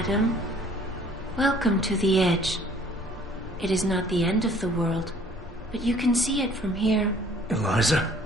Adam. Welcome to the Edge. It is not the end of the world, but you can see it from here. Eliza?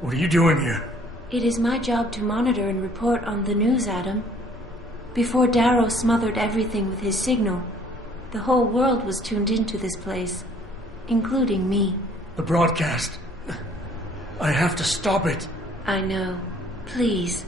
What are you doing here? It is my job to monitor and report on the news, Adam. Before Darrow smothered everything with his signal, the whole world was tuned into this place, including me. The broadcast. I have to stop it. I know. Please,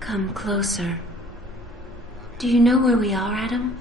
come closer. Do you know where we are, Adam?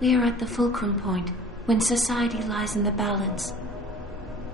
We are at the fulcrum point, when society lies in the balance.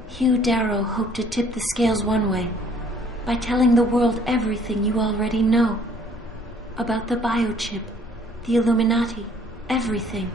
Hugh Darrow hoped to tip the scales one way, by telling the world everything you already know. About the biochip, the Illuminati, everything.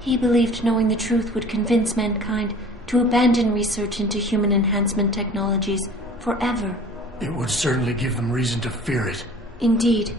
He believed knowing the truth would convince mankind to abandon research into human enhancement technologies forever. It would certainly give them reason to fear it. Indeed.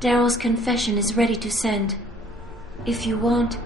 Darrow's confession is ready to send. If you want,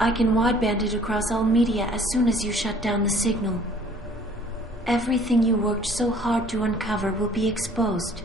I can wideband it across all media as soon as you shut down the signal. Everything you worked so hard to uncover will be exposed.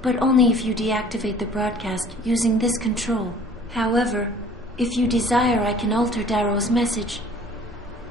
But only if you deactivate the broadcast using this control. However, if you desire, I can alter Darrow's message.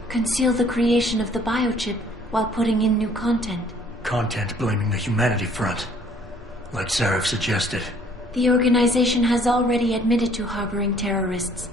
Conceal the creation of the biochip while putting in new content. Content blaming the humanity front, like Sarif suggested. The organization has already admitted to harboring terrorists.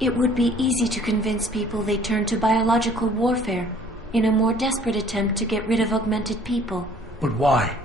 It would be easy to convince people they turn to biological warfare in a more desperate attempt to get rid of augmented people. But why?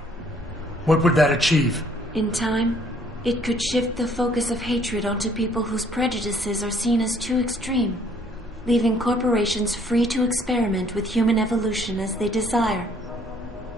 What would that achieve? In time, it could shift the focus of hatred onto people whose prejudices are seen as too extreme, leaving corporations free to experiment with human evolution as they desire.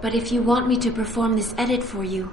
But if you want me to perform this edit for you,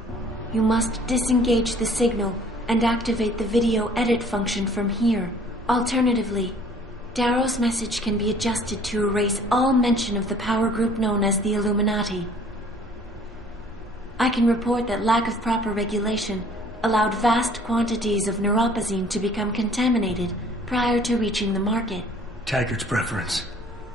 you must disengage the signal and activate the video edit function from here. Alternatively, Darrow's message can be adjusted to erase all mention of the power group known as the Illuminati. I can report that lack of proper regulation allowed vast quantities of neuropozyne to become contaminated prior to reaching the market. Taggart's preference.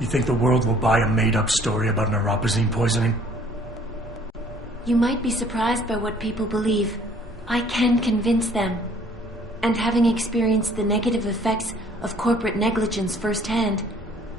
You think the world will buy a made-up story about neuropozyne poisoning? You might be surprised by what people believe. I can convince them. And having experienced the negative effects of corporate negligence firsthand,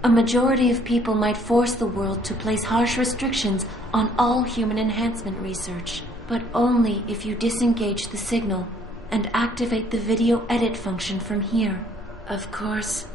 a majority of people might force the world to place harsh restrictions on all human enhancement research. But only if you disengage the signal and activate the video edit function from here. Of course,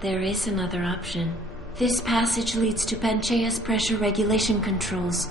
there is another option. This passage leads to Panchaea's pressure regulation controls.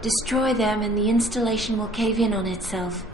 Destroy them and the installation will cave in on itself,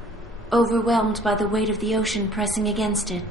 overwhelmed by the weight of the ocean pressing against it.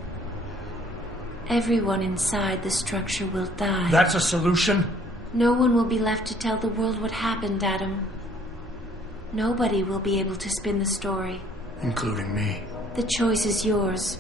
Everyone inside the structure will die. That's a solution? No one will be left to tell the world what happened, Adam. Nobody will be able to spin the story. Including me. The choice is yours.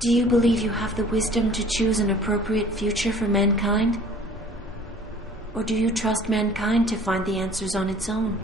Do you believe you have the wisdom to choose an appropriate future for mankind? Or do you trust mankind to find the answers on its own?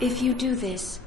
If you do this,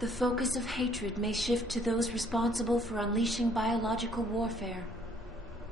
the focus of hatred may shift to those responsible for unleashing biological warfare,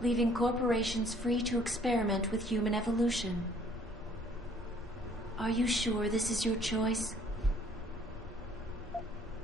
leaving corporations free to experiment with human evolution. Are you sure this is your choice?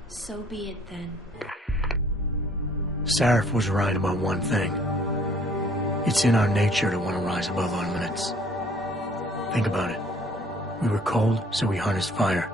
So be it then. Sarif was right about one thing. It's in our nature to want to rise above our limits. Think about it. We were cold, so we harnessed fire.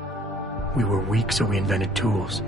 We were weak, so we invented tools.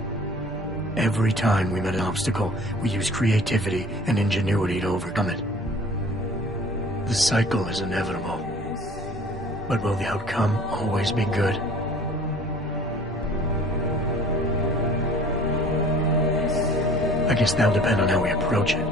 Every time we met an obstacle, we used creativity and ingenuity to overcome it. The cycle is inevitable. But will the outcome always be good? I guess that'll depend on how we approach it.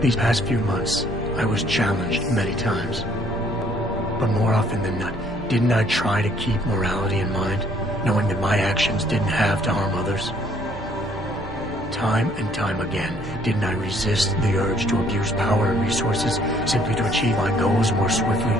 These past few months, I was challenged many times. But more often than not, didn't I try to keep morality in mind, knowing that my actions didn't have to harm others? Time and time again, didn't I resist the urge to abuse power and resources simply to achieve my goals more swiftly?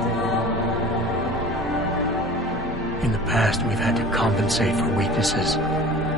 In the past, we've had to compensate for weaknesses,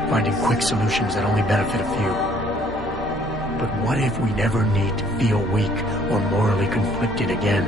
finding quick solutions that only benefit a few. But what if we never need to feel weak or morally conflicted again?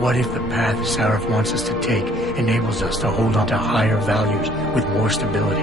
What if the path Sarif wants us to take enables us to hold on to higher values with more stability?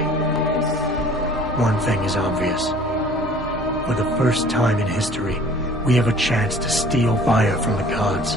One thing is obvious. For the first time in history, we have a chance to steal fire from the gods.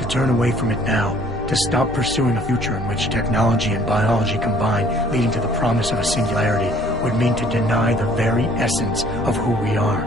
To turn away from it now, to stop pursuing a future in which technology and biology combine, leading to the promise of a singularity, would mean to deny the very essence of who we are.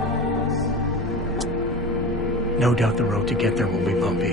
No doubt the road to get there will be bumpy,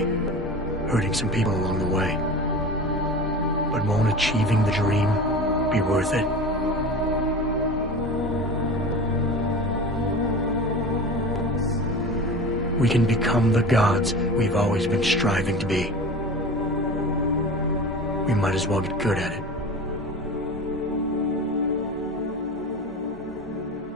hurting some people along the way. But won't achieving the dream be worth it? We can become the gods we've always been striving to be. We might as well get good at it.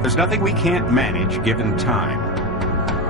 There's nothing we can't manage given time.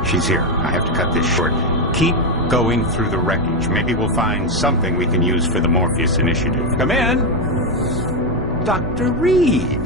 She's here. I have to cut this short. Keep going through the wreckage. Maybe we'll find something we can use for the Morpheus initiative. Come in. Dr. Reed.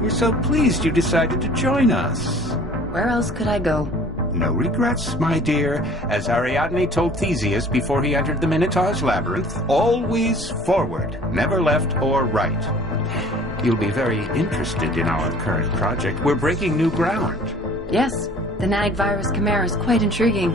We're so pleased you decided to join us. Where else could I go? No regrets, my dear. As Ariadne told Theseus before he entered the Minotaur's labyrinth, always forward, never left or right. You'll be very interested in our current project. We're breaking new ground. Yes, the nag virus chimera is quite intriguing.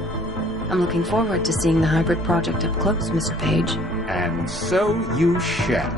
I'm looking forward to seeing the hybrid project up close, Mr. Page. And so you shall.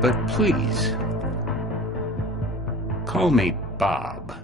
But please, call me Bob.